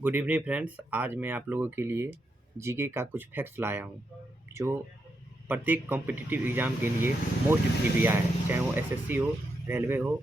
Good evening friends. आज मैं आप लोगों के लिए जीके का कुछ फैक्ट्स लाया हूँ जो प्रत्येक कॉम्पिटिटिव एग्ज़ाम के लिए मोस्ट प्रीविया है, चाहे वो एसएससी हो, रेलवे हो,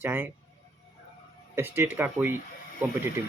चाहे स्टेट का कोई कॉम्पिटिटिव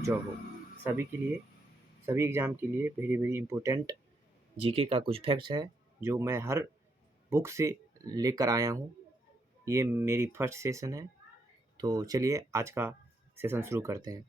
जॉब हो। सभी के लिए, सभी एग्ज़ाम के लिए वेरी वेरी इंपॉर्टेंट जीके का कुछ फैक्ट्स है जो मैं हर बुक से लेकर आया हूँ। ये मेरी फर्स्ट सेशन है, तो चलिए आज का सेशन शुरू करते हैं।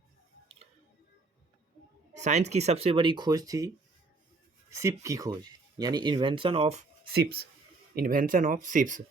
साइंस की सबसे बड़ी खोज थी शिप की खोज, यानी invention of ships. Invention of ships,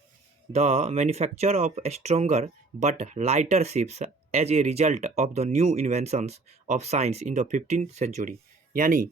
the manufacture of stronger but lighter ships as a result of the new inventions of science in the 15th century. यानी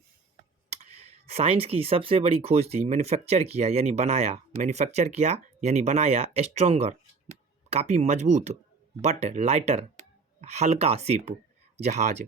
साइंस की सबसे बड़ी खोज थी मैन्युफैक्चर किया यानी बनाया, मैन्युफैक्चर किया यानी बनाया स्ट्रोंगर काफ़ी मजबूत, बट लाइटर हल्का शिप जहाज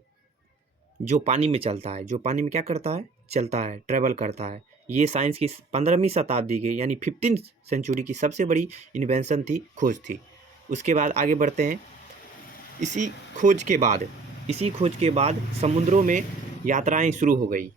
जो पानी में चलता है, जो पानी में क्या करता है, चलता है, ट्रैवल करता है। ये साइंस की 15वीं शताब्दी के यानी 15th सेंचुरी की सबसे बड़ी इन्वेंशन थी, खोज थी। उसके बाद आगे बढ़ते हैं। इसी खोज के बाद समुद्रों में यात्राएं शुरू हो गई।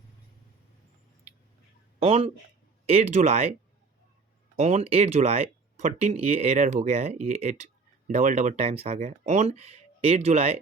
ऑन 8 जुलाई 14, ये एरर हो गया है, ये 8 डबल टाइम्स आ गया। On 8 July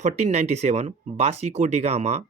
1497 Vasco D gamma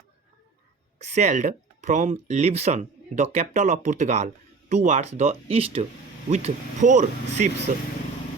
sailed from Lisbon, the capital of Portugal, towards the east with 4 ships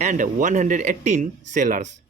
and 118 sailors.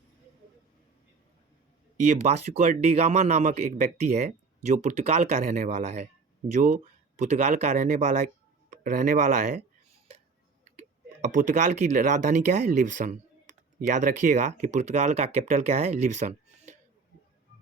ये वास्को डी गामा नामक एक व्यक्ति है जो पुर्तगाल का रहने वाला है, रहने वाला है। पुर्तगाल की राजधानी क्या है, लिस्बन। याद रखिएगा कि पुर्तगाल का कैपिटल क्या है, लिस्बन।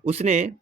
उसने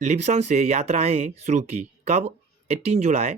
लिस्बन से यात्राएं शुरू की कब, 8 जुलाई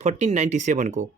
1497 को,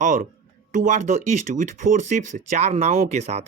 और toward the east with 4 ships, 4 नावों के साथ,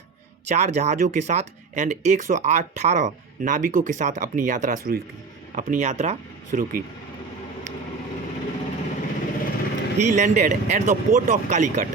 4 जहाज़ों के साथ, एंड 118 नाविकों के साथ अपनी यात्रा शुरू की। He landed at the port of Calicut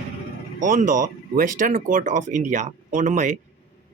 on the western coast of India on May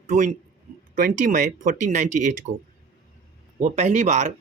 20 May 1498 को। वो पहली बार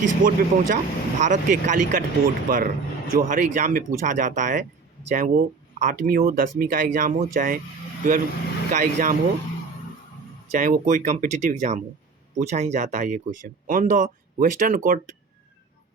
किस पोर्ट पे पहुंचा, भारत के कालीकट पोर्ट पर, जो हर एग्ज़ाम में पूछा जाता है, चाहे वो 8वीं हो, 10वीं का एग्ज़ाम हो, चाहे 12 का एग्ज़ाम हो, चाहे वो कोई कॉम्पिटिटिव एग्ज़ाम हो, पूछा ही जाता है ये क्वेश्चन। On the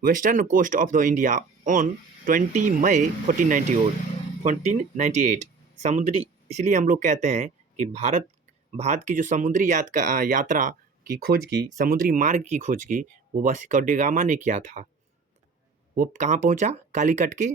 western coast of the India on 20 May 1498 समुद्री, इसलिए हम लोग कहते हैं कि भारत की जो समुद्री यात्रा की खोज की, समुद्री मार्ग की खोज की, वो वास्को डी गामा ने किया था। वो कहाँ पहुँचा, कालीकट के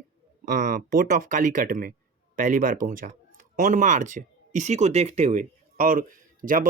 पोर्ट ऑफ कालीकट में पहली बार पहुँचा। ऑन मार्च, इसी को देखते हुए, और जब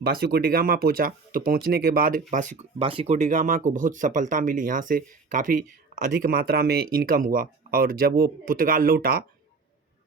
वास्को डी गामा पहुँचा तो पहुँचने के बाद वास्को डी गामा को बहुत सफलता मिली, यहाँ से काफ़ी अधिक मात्रा में इनकम हुआ। और जब वो पुर्तगाल लौटा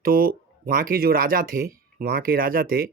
तो वहाँ के राजा थे,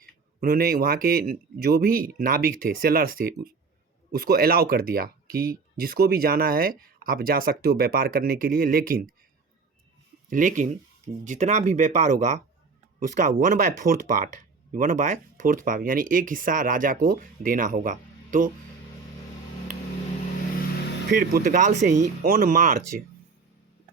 उन्होंने वहाँ के जो भी नाविक थे, सेलर्स थे, उसको अलाउ कर दिया कि जिसको भी जाना है आप जा सकते हो व्यापार करने के लिए, लेकिन जितना भी व्यापार होगा उसका 1/4 पार्ट यानी एक हिस्सा राजा को देना होगा। तो फिर पुर्तगाल से ही ऑन मार्च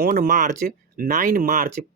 9 मार्च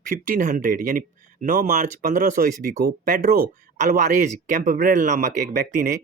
1500 यानी 9 मार्च 1500 ईस्वी को पेड्रो अल्वारेज कैम्पबेल नामक एक व्यक्ति ने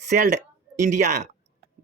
सेल्ड इंडिया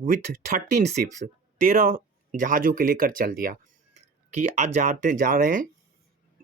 विथ 13 शिप्स, 13 जहाज़ों के लेकर चल दिया कि आज जा रहे हैं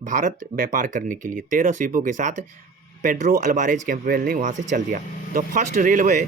भारत व्यापार करने के लिए। 13 शिपों के साथ पेड्रो अल्वारेज कैम्पबेल ने वहाँ से चल दिया। द फर्स्ट रेलवे,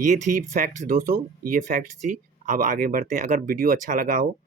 ये थी फैक्ट्स दोस्तों, ये फैक्ट्स थी। अब आगे बढ़ते हैं। अगर वीडियो अच्छा लगा हो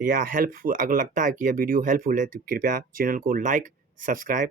या हेल्पफुल, अगर लगता है कि यह वीडियो हेल्पफुल है तो कृपया चैनल को लाइक सब्सक्राइब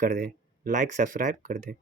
कर दें।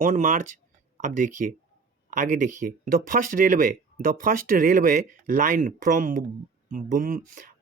ऑन मार्च, अब देखिए, आगे देखिए। The first railway line from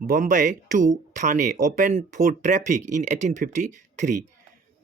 Bombay to Thane open for traffic in 1853।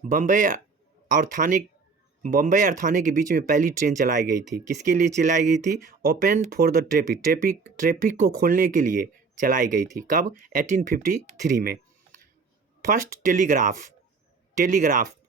Bombay और थाने के बीच में पहली ट्रेन चलाई गई थी। किसके लिए चलाई गई थी, ओपन फॉर द ट्रैफिक को खोलने के लिए चलाई गई थी। कब, 1853 में। फर्स्ट टेलीग्राफ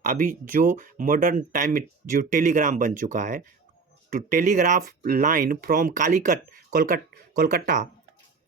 अभी जो मॉडर्न टाइम में जो टेलीग्राम बन चुका है, two telegraph line from Calicut Kolkata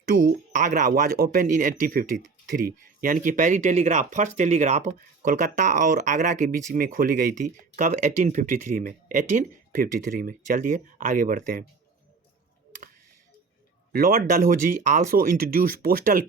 to Agra was open in 1853। यानी कि पहली टेलीग्राफ, फर्स्ट टेलीग्राफ कोलकाता और आगरा के बीच में खोली गई थी। कब? 1853 में। 1853 में। चलिए आगे बढ़ते हैं। Lord Dalhousie also introduce postal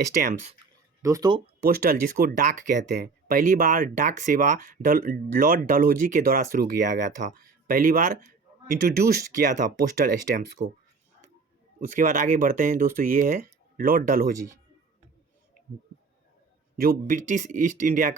stamps. दोस्तों पोस्टल जिसको डाक कहते हैं, पहली बार डाक सेवा लॉर्ड डलहौजी के द्वारा शुरू किया गया था। पहली बार इंट्रोड्यूस किया था पोस्टल स्टैम्प्स को। उसके बाद आगे बढ़ते हैं दोस्तों। ये है लॉर्ड डलहौजी, जो ब्रिटिश ईस्ट इंडिया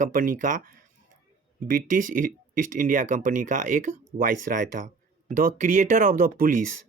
कंपनी का एक वाइसराय था। The creator of the police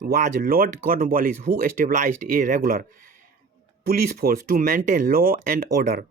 was Lord Cornwallis, who established a regular police force to maintain law and order.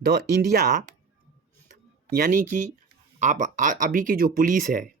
The India, यानी कि आप अभी की जो पुलिस है,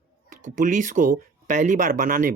पुलिस को पहली बार बनाने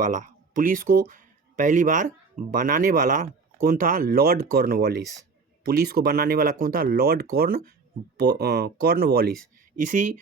वाला कौन था? Lord Cornwallis. पुलिस को बनाने वाला कौन था? Lord Cornwallis. इसी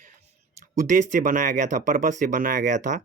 उद्देश्य से बनाया गया था, पर्पस से बनाया गया था,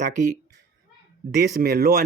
ताकि देश में लॉ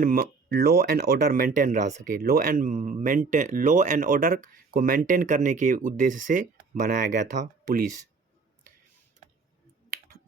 एंड ऑर्डर मेंटेन रह सके। लॉ एंड ऑर्डर को मेंटेन करने के उद्देश्य से बनाया गया था police.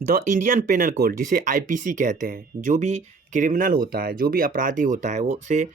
The Indian penal code, जिसे आईपीसी कहते हैं, जो भी क्रिमिनल होता है, जो भी अपराधी होता है, वो उसे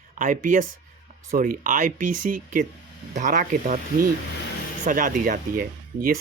आईपीसी के धारा के तहत ही सज़ा दी जाती है। ये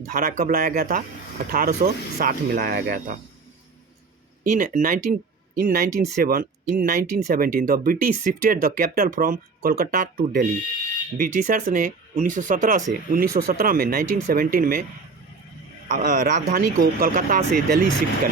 धारा कब लाया गया था? 1860 में लाया गया था। In 1917, the British shifted the capital from Kolkata to Delhi. Britishers ने 1917 में 1917 में राजधानी को कोलकाता से दिल्ली शिफ्ट कर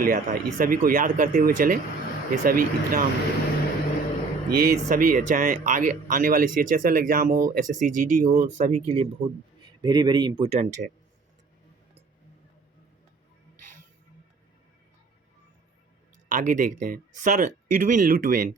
लिया था। इस सभी को याद करते हुए चले। ये सभी चाहे आगे आने वाले CHSL एग्ज़ाम हो, SSC GD हो, सभी के लिए बहुत वेरी वेरी इम्पोर्टेंट है। आगे देखते हैं। Sir Edwin Lutyens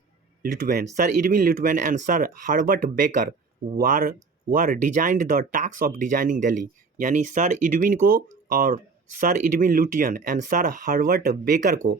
and sir Herbert Baker were designed the task of designing Delhi. यानी सर इडविन को और sir Edwin Lutyens and sir Herbert Baker को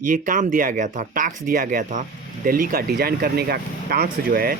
ये काम दिया गया था, टास्क दिया गया था, दिल्ली का डिजाइन करने का टास्क जो है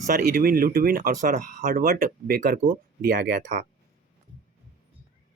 सर इडविन लुट्वेन और सर हर्बर्ट बेकर को दिया गया था।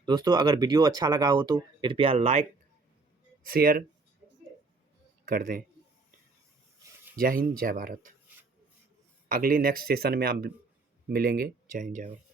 दोस्तों अगर वीडियो अच्छा लगा हो तो कृपया लाइक शेयर कर दें। जय हिंद, जय भारत। अगले नेक्स्ट सेशन में आप मिलेंगे। जय हिंद, जय भारत।